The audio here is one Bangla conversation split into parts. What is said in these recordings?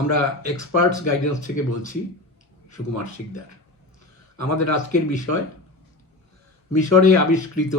আমরা এক্সপার্টস গাইডেন্স থেকে বলছি, সুকুমার শিকদার। আমাদের আজকের বিষয় মিশরে আবিষ্কৃত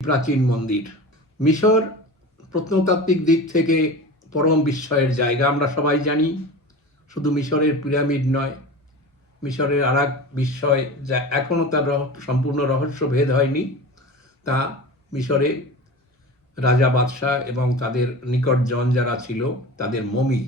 প্রাচীন মন্দির। মিশর প্রত্নতাত্ত্বিক দিক থেকে পরম বিস্ময়ের জায়গা। আমরা সবাই জানি, শুধু মিশরের পিরামিড নয়, মিশরের আর এক বিস্ময় যা এখনও তার সম্পূর্ণ রহস্য ভেদ হয়নি, তা মিশরে রাজা বাদশাহ এবং তাদের নিকটজন যারা ছিল তাদের মমি,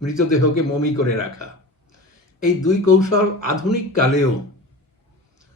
মৃতদেহকে মমি করে রাখা। এই দুই কৌশল আধুনিক কালেও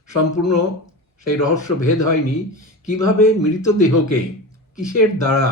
সম্পূর্ণ সেই রহস্য ভেদ হয়নি, কিভাবে মৃতদেহকে কিসের দ্বারা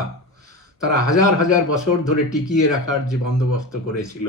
তারা হাজার হাজার বছর ধরে টিকিয়ে রাখার যে বন্দোবস্ত করেছিল।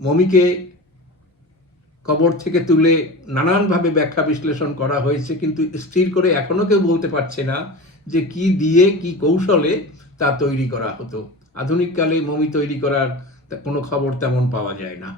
মমিকে কবর থেকে তুলে নানানভাবে ব্যাখ্যা বিশ্লেষণ করা হয়েছে, কিন্তু স্থির করে এখনো কেউ বলতে পারছে না যে কি দিয়ে কি কৌশলে তা তৈরি করা হতো। আধুনিককালে মমি তৈরি করার কোনো খবর তেমন পাওয়া যায় না।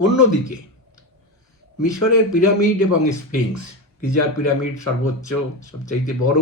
অন্যদিকে মিশরের পিরামিড এবং স্ফিংস, গিজার পিরামিড সর্বোচ্চ, সবচাইতে বড়,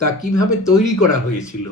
তা কিভাবে তৈরি করা হয়েছিল।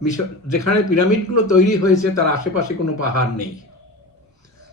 মিশর যেখানে পিরামিডগুলো তৈরি হয়েছে তার আশেপাশে কোনো পাহাড় নেই,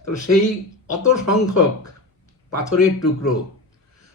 তো সেই অত সংখ্যক পাথরের টুকরো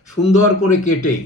সুন্দর করে কেটে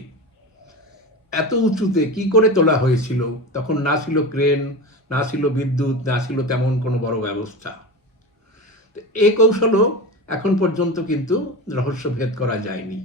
এত উঁচুতে কি করে তোলা হয়েছিল। তখন না ছিল ক্রেন, না ছিল বিদ্যুৎ, না ছিল তেমন কোনো বড় ব্যবস্থা। এই কৌশলও এখন পর্যন্ত কিন্তু রহস্যভেদ করা যায়নি।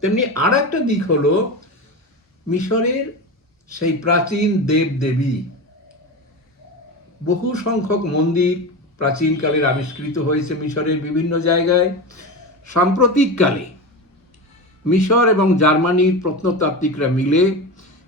তেমনি আর একটা দিক হলো মিশরের সেই প্রাচীন দেবদেবী। বহু সংখ্যক মন্দির প্রাচীনকালের আবিষ্কৃত হয়েছে মিশরের বিভিন্ন জায়গায়। সাম্প্রতিককালে মিশর এবং জার্মানির প্রত্নতাত্ত্বিকরা মিলে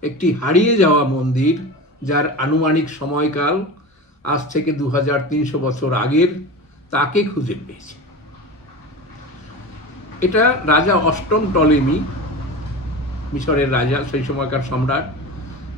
একটি হারিয়ে যাওয়া মন্দির, যার আনুমানিক সময়কাল আজ থেকে 2300 বছর আগের, তাকে খুঁজে পেয়েছে। এটা রাজা অষ্টম টলেমি, মিশরের রাজা, সেই সময়কার সম্রাট,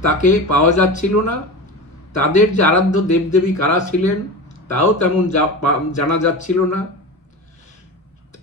তাকে পাওয়া যাচ্ছিল না। তাদের যে আরাধ্য দেবদেবী কারা ছিলেন তাও তেমন জানা যাচ্ছিল না,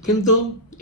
কিন্তু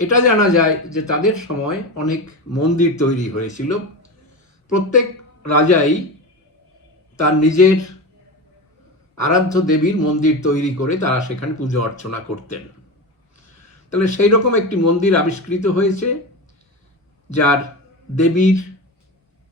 এটা জানা যায় যে তাদের সময় অনেক মন্দির তৈরি হয়েছিল। প্রত্যেক রাজাই তার নিজের আরাধ্য দেবীর মন্দির তৈরি করে তারা সেখানে পুজো অর্চনা করতেন। তাহলে সেই রকম একটি মন্দির আবিষ্কৃত হয়েছে, যার দেবীর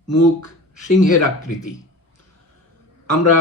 মুখ সিংহের আকৃতি। আমরা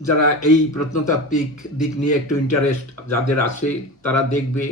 যারা এই প্রত্নতাত্ত্বিক দিক নিয়ে একটু ইন্টারেস্ট যাদের আছে, তারা দেখবে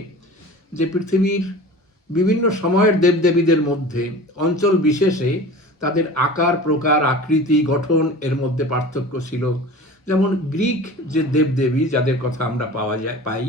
যে পৃথিবীর বিভিন্ন সময়ের দেবদেবীদের মধ্যে অঞ্চল বিশেষে তাদের আকার, প্রকার, আকৃতি, গঠন এর মধ্যে পার্থক্য ছিল। যেমন গ্রিক যে দেবদেবী যাদের কথা আমরা পাই,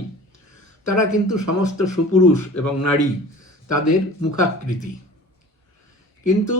তারা কিন্তু সমস্ত সুপুরুষ এবং নারী, তাদের মুখাকৃতি। কিন্তু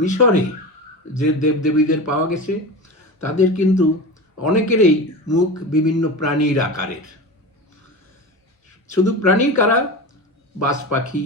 মিশরে যে দেবদেবীদের পাওয়া গেছে তাদের কিন্তু অনেকেরই মুখ বিভিন্ন প্রাণীর আকারের। শুধু প্রাণী কারা? বাজ পাখি,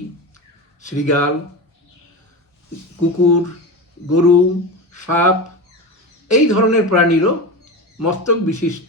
শৃগাল, কুকুর, গরু, সাপ, এই ধরনের প্রাণীরও মস্তক বিশিষ্ট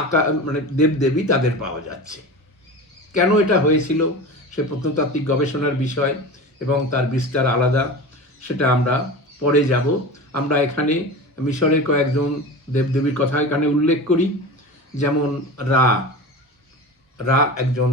আকার মানে দেবদেবী তাদের পাওয়া যাচ্ছে। কেন এটা হয়েছিল সে প্রত্নতাত্ত্বিক গবেষণার বিষয় এবং তার বিস্তার আলাদা, সেটা আমরা পরে যাব। আমরা এখানে মিশরের কয়েকজন দেবদেবীর কথা এখানে উল্লেখ করি। যেমন রা একজন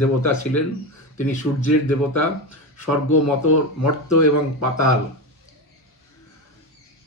দেবতা ছিলেন, তিনি সূর্যের দেবতা। স্বর্গ, মর্ত এবং পাতাল,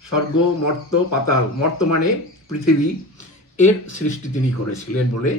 স্বর্গ, মর্ত, পাতাল, মর্ত মানে পৃথিবী, এর সৃষ্টি তিনি করেছিলেন বলে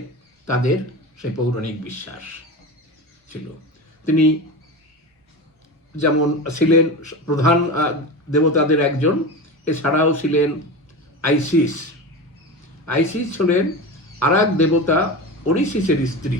তাদের সেই পৌরাণিক বিশ্বাস ছিল। তিনি যেমন ছিলেন প্রধান দেবতাদের একজন, এছাড়াও ছিলেন আইসিস হলেন আর এক দেবতা, ওরিসিসের স্ত্রী।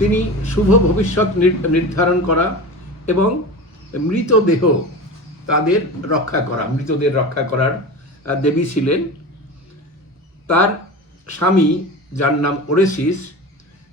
তিনি শুভ ভবিষ্যৎ নির্ধারণ করা এবং মৃতদেহ তাদের রক্ষা করা, মৃতদের রক্ষা করার দেবী ছিলেন। তার স্বামী, যার নাম ওরেসিস,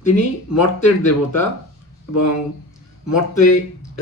তিনি মর্তের দেবতা এবং মর্তে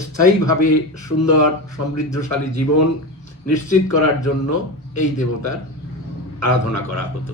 স্থায়ীভাবে সুন্দর সমৃদ্ধশালী জীবন নিশ্চিত করার জন্য এই দেবতার আরাধনা করা হতো।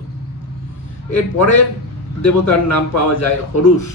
এর পরের দেবতার নাম পাওয়া যায় হরুস,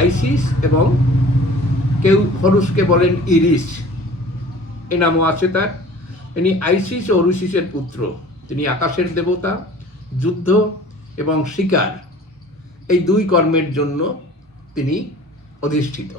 আইসিস, এবং কেউ হরুসকে বলেন ইরিস। এই নামও আছে তার। ইনি আইসিস ও ওরুসিসের পুত্র। তিনি আকাশের দেবতা, যুদ্ধ এবং শিকার এই দুই কর্মের জন্য তিনি অধিষ্ঠিত।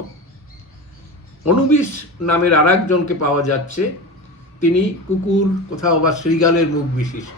অনুবিস নামের আর একজনকে পাওয়া যাচ্ছে, তিনি কুকুর কোথাও বা শৃগালের মুখ বিশিষ্ট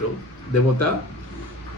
দেবতা।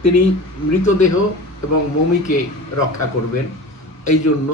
তিনি মৃতদেহ এবং মমিকে রক্ষা করবেন, এই জন্য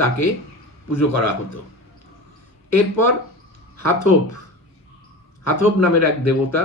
তাকে পুজো করা হতো। এরপর হাথোপ, হাথোপ নামের এক দেবতা,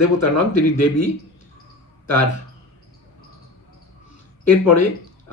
দেবতা নন, তিনি দেবী। তার এরপরে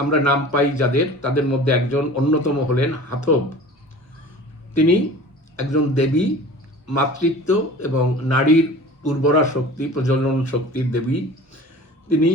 আমরা নাম পাই যাদের, তাদের মধ্যে একজন অন্যতম হলেন হাথোপ। তিনি একজন দেবী, মাতৃত্ব এবং নারীর উর্বরা শক্তি, প্রজনন শক্তির দেবী। তিনি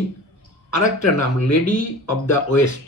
আরেকটা নাম লেডি অব দ্য ওয়েস্ট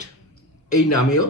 এই নামেও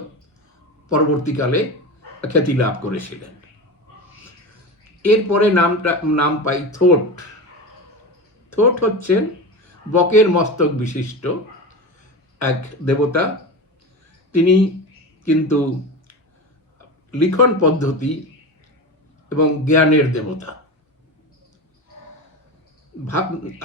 পরবর্তীকালে খ্যাতি লাভ করেছিলেন। এরপরে নাম পাই থোট। থোট হচ্ছেন বকের মস্তক বিশিষ্ট এক দেবতা। তিনি কিন্তু লিখন পদ্ধতি এবং জ্ঞানের দেবতা।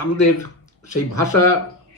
আমাদের সেই ভাষা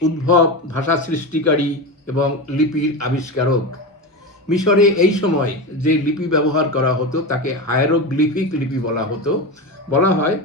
উদ্ভব, ভাষা সৃষ্টিকারী এবং লিপির আবিষ্কারক। মিশরে এই সময় যে লিপি ব্যবহার করা হতো তাকে হায়ারোগ্লিফিক লিপি বলা হতো। বলা হয়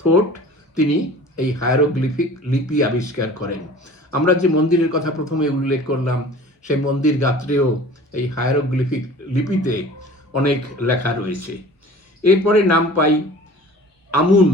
থোট তিনি এই হায়ারোগ্লিফিক লিপি আবিষ্কার করেন। আমরা যে মন্দিরের কথা প্রথমে উল্লেখ করলাম, সেই মন্দির গাত্রেও এই হায়ারোগ্লিফিক লিপিতে অনেক লেখা রয়েছে। এরপরে নাম পাই আমুন,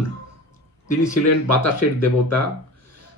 তিনি ছিলেন বাতাসের দেবতা।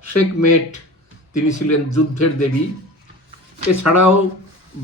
সেকমেট, তিনি ছিলেন যুদ্ধের দেবী। এছাড়াও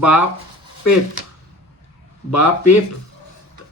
বা পেপ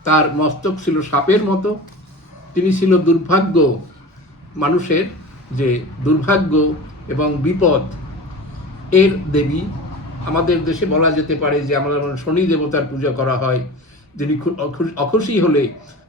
তার মস্তক ছিল সাপের মতো। তিনি ছিল দুর্ভাগ্য, মানুষের যে দুর্ভাগ্য এবং বিপদ এর দেবী। আমাদের দেশে বলা যেতে পারে যে আমাদের শনি দেবতার পূজা করা হয়, যিনি অখুশি হলে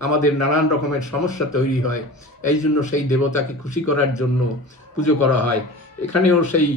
আমাদের নানান রকমের সমস্যা তৈরি হয়, এই জন্য সেই দেবতাকে খুশি করার জন্য পুজো করা হয়। এখানেও সেই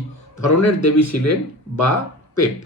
ধরনের দেবী ছিলেন বা পেপ।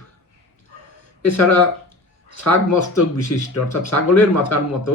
এছাড়া ছাগ মস্তক বিশিষ্ট, অর্থাৎ ছাগলের মাথার মতো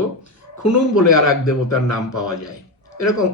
খুনুম বলে আর এক দেবতার নাম পাওয়া যায়। এরকম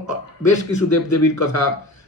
বেশ কিছু দেবদেবীর কথা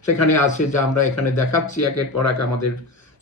সেখানে আছে, যা আমরা এখানে দেখাচ্ছি একের পর এক আমাদের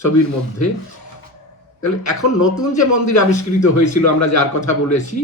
ছবির মধ্যে। তাহলে এখন নতুন যে মন্দির আবিষ্কৃত হয়েছিল, আমরা যার কথা বলেছি,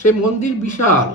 সে মন্দির বিশাল।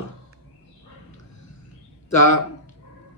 তা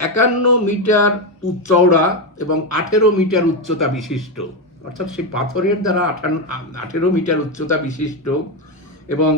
51 মিটার চওড়া এবং 18 মিটার উচ্চতা বিশিষ্ট, অর্থাৎ সেই পাথরের দ্বারা 18 মিটার উচ্চতা বিশিষ্ট এবং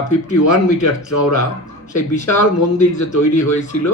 51 মিটার চওড়া সেই বিশাল মন্দির যে তৈরি হয়েছিল,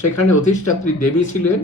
সেখানে অধিষ্ঠাত্রী দেবী ছিলেন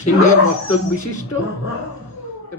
সিংহের মস্তক বিশিষ্ট।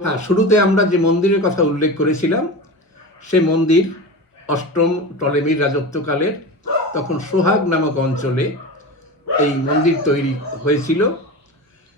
হ্যাঁ, শুরুতে আমরা যে মন্দিরের কথা উল্লেখ করেছিলাম, সে মন্দির অষ্টম টলেমির রাজত্বকালের। তখন সোহাগ নামক অঞ্চলে এই মন্দির তৈরি হয়েছিল।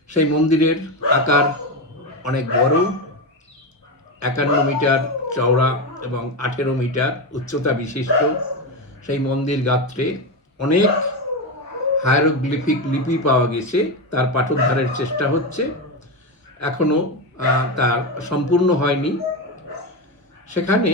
সেই মন্দিরের আকার অনেক বড়, 51 মিটার চওড়া এবং 18 মিটার উচ্চতা বিশিষ্ট। সেই মন্দির গাত্রে অনেক হায়ারোগ্লিফিক লিপি পাওয়া গেছে, তার পাঠোদ্ধারের চেষ্টা হচ্ছে, এখনো তার সম্পূর্ণ হয়নি। সেখানে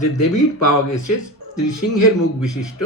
যে দেবীর পাওয়া গেছে, তিনি সিংহের মুখ বিশিষ্ট,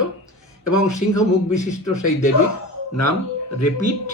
এবং সিংহ মুখ বিশিষ্ট সেই দেবীর নাম রেপিট।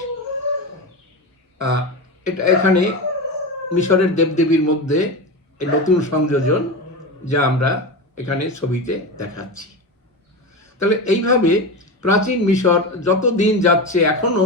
এটা এখানে মিশরের দেবদেবীর মধ্যে এই নতুন সংযোজন, যা আমরা এখানে ছবিতে দেখাচ্ছি। তাহলে এইভাবে প্রাচীন মিশর যত দিন যাচ্ছে, এখনো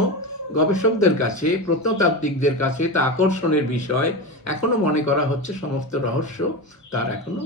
গবেষকদের কাছে, প্রত্নতাত্ত্বিকদের কাছে তা আকর্ষণের বিষয়। এখনো মনে করা হচ্ছে সমস্ত রহস্য তার এখনো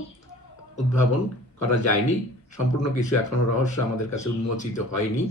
উদ্ভাবন করা যায়নি, সম্পূর্ণ কিছু এখনো রহস্য আমাদের কাছে উন্মোচিত হয়নি।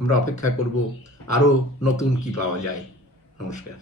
আমরা অপেক্ষা করব আরও নতুন কি পাওয়া যায়। নমস্কার।